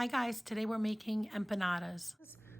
Hi guys, today we're making empanadas.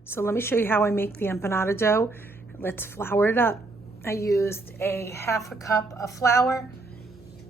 So let me show you how I make the empanada dough. Let's flour it up. I used a cup of flour,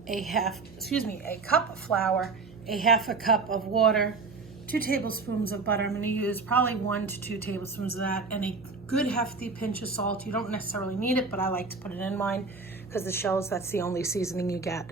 a cup of flour, a half a cup of water, 2 tablespoons of butter. I'm going to use probably 1 to 2 tablespoons of that, and a good hefty pinch of salt. You don't necessarily need it, but I like to put it in mine because the shells, that's the only seasoning you get.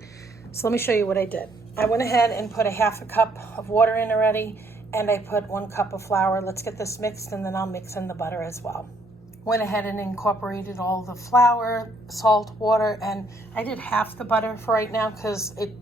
So let me show you what I did. I went ahead and put a half a cup of water in already, and I put 1 cup of flour. Let's get this mixed, and then I'll mix in the butter as well. Went ahead and incorporated all the flour, salt, water, and I did half the butter for right now because it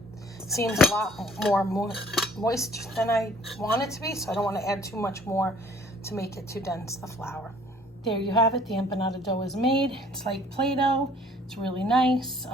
seems a lot more moist than I want it to be, so I don't want to add too much more to make it too dense, the flour. There you have it. The empanada dough is made. It's like Play-Doh. It's really nice.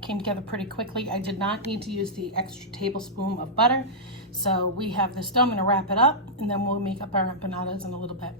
Came together pretty quickly. I did not need to use the extra tablespoon of butter. So we have this dough. I'm going to wrap it up, and then we'll make up our empanadas in a little bit.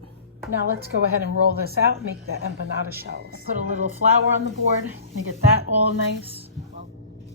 Now let's go ahead and roll this out and make the empanada shells. I put a little flour on the board to get that all nice.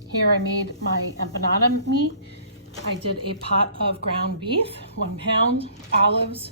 Here I made my empanada meat. I did a pot of ground beef, 1 pound, olives,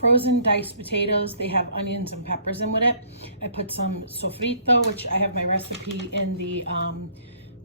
frozen diced potatoes. They have onions and peppers in with it. I put some sofrito, which I have my recipe in the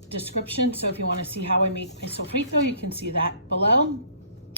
description. So if you want to see how I make my sofrito, you can see that below.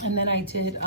And then I did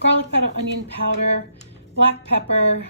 garlic powder, onion powder, black pepper,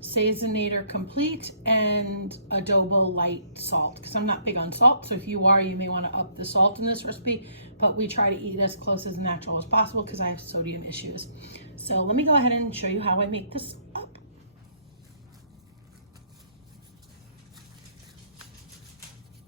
Seasonator Complete, and adobo light salt, because I'm not big on salt. So if you are, you may want to up the salt in this recipe, but we try to eat as close as natural as possible because I have sodium issues. So let me go ahead and show you how I make this up.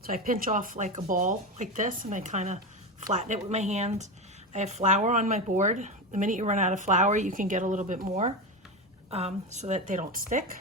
So I pinch off like a ball like this, and I kind of flatten it with my hands. I have flour on my board. The minute you run out of flour, you can get a little bit more so that they don't stick.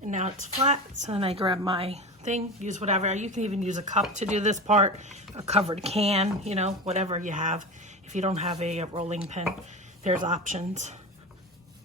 And now it's flat, so then I grab my thing, use whatever. You can even use a cup to do this part, a covered can, you know, whatever you have. If you don't have a rolling pin, there's options.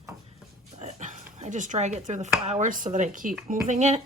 But I just drag it through the flour so that I keep moving it,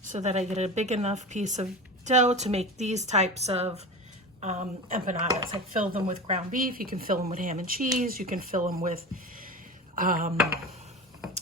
so that I get a big enough piece of dough to make these types of empanadas. I fill them with ground beef. You can fill them with ham and cheese. You can fill them with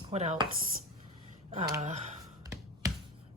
what else?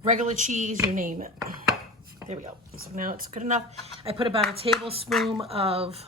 Regular cheese, you name it. There we go. So now it's good enough. I put about a tablespoon of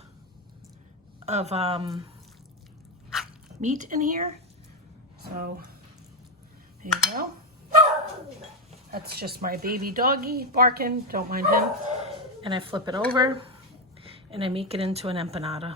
meat in here. So there you go. That's just my baby doggy barking. Don't mind him. And I flip it over and I make it into an empanada.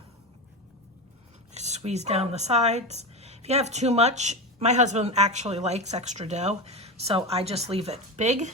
Squeeze down the sides. If you have too much, my husband actually likes extra dough, so I just leave it big,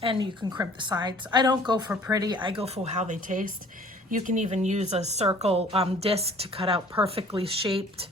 and you can crimp the sides. I don't go for pretty, I go for how they taste. You can even use a circle disc to cut out perfectly shaped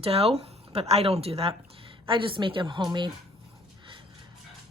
dough, but I don't do that. I just make them homemade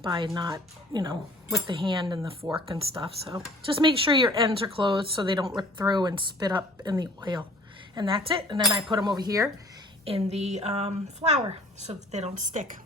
by not, you know, with the hand and the fork and stuff. So just make sure your ends are closed so they don't rip through and spit up in the oil. And that's it. And then I put them over here in the flour so that they don't stick.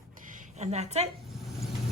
And that's it.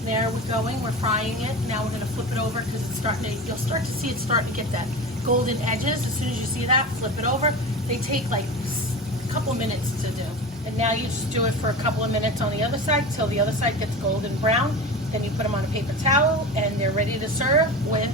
There we're going. We're frying it. Now we're going to flip it over because it's starting to, you'll start to see it starting to get that golden edges. As soon as you see that, flip it over. They take like a couple minutes to do. And now you just do it for a couple of minutes on the other side till the other side gets golden brown. Then you put them on a paper towel and they're ready to serve with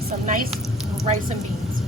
some nice rice and beans.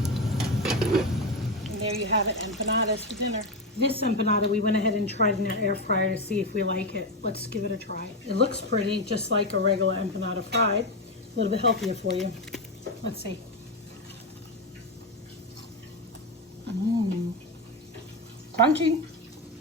And there you have it, empanadas for dinner. This empanada, we went ahead and tried in our air fryer to see if we like it. Let's give it a try. It looks pretty, just like a regular empanada fried. A little bit healthier for you. Let's see. Crunchy.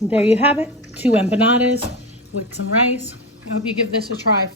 There you have it, 2 empanadas with some rice. I hope you give this a try.